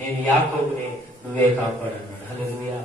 నేను యాకోబుని నువ్వే కాపాడన్నాడు. హల్లెలూయా.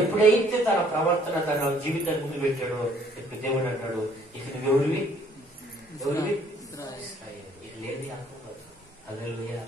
ఎప్పుడైతే తన ప్రవర్తన తన జీవితాన్ని ముందు పెట్టాడో ఇప్పుడు దేవుడు అన్నాడు, ఇక నువ్వెవరివి ఇక లేదు యాకోబు. హల్లెలూయా.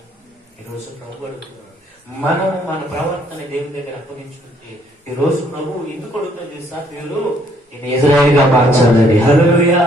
ఈరోజు ప్రభు అడుగుతున్నాడు, మనము మన ప్రవర్తన దేవుని దగ్గర అప్పగించుకుంటే ఈ రోజు ప్రభు ఎందుకు అడుగుతుంది తెలుసా? మీరు నేను ఇజ్రాయెల్ గా మార్చాలని. హల్లెలూయా.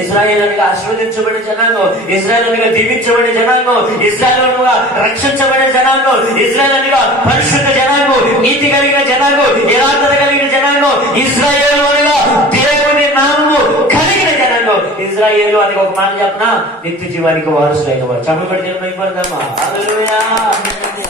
ఇజ్రాయేల్ అనగా ఆశీర్వదించబడిన జనాంగం, ఇజ్రాయేల్ అనగా దీవించబడిన జనాంగం, ఇజ్రాయేల్ అనగా రక్షించబడిన జనాంగం, ఇజ్రాయేల్ అనగా పరిశుద్ధ జనాంగం, నీతి కలిగిన జనాంగం, యథార్థత కలిగిన జనాంగం, ఇజ్రాయేల్ అనగా దేవుని నామము కలిగిన జనాంగం. ఇజ్రాయేల్ అని ఒక మాట చెప్పనా, నిత్య జీవానికి వారసులైన వారు. చెప్పబడి భయపడదామా? హల్లెలూయా.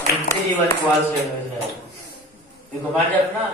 నిత్య జీవానికి వారసులైన ఇంకో మాట చెప్పనా,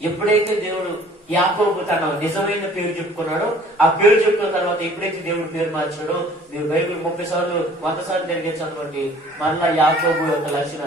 ఎప్పుడైతే దేవుడు యాకోబు తన నిజమైన పేరు చెప్పుకున్నాడో, ఆ పేరు చెప్పుకున్న తర్వాత ఎప్పుడైతే దేవుడు పేరు మార్చాడో, మీరు బైబిల్ 30 సార్లు 100 సార్లు జరిగించినటువంటి మళ్ళా యాకోబు యొక్క లక్షణాలు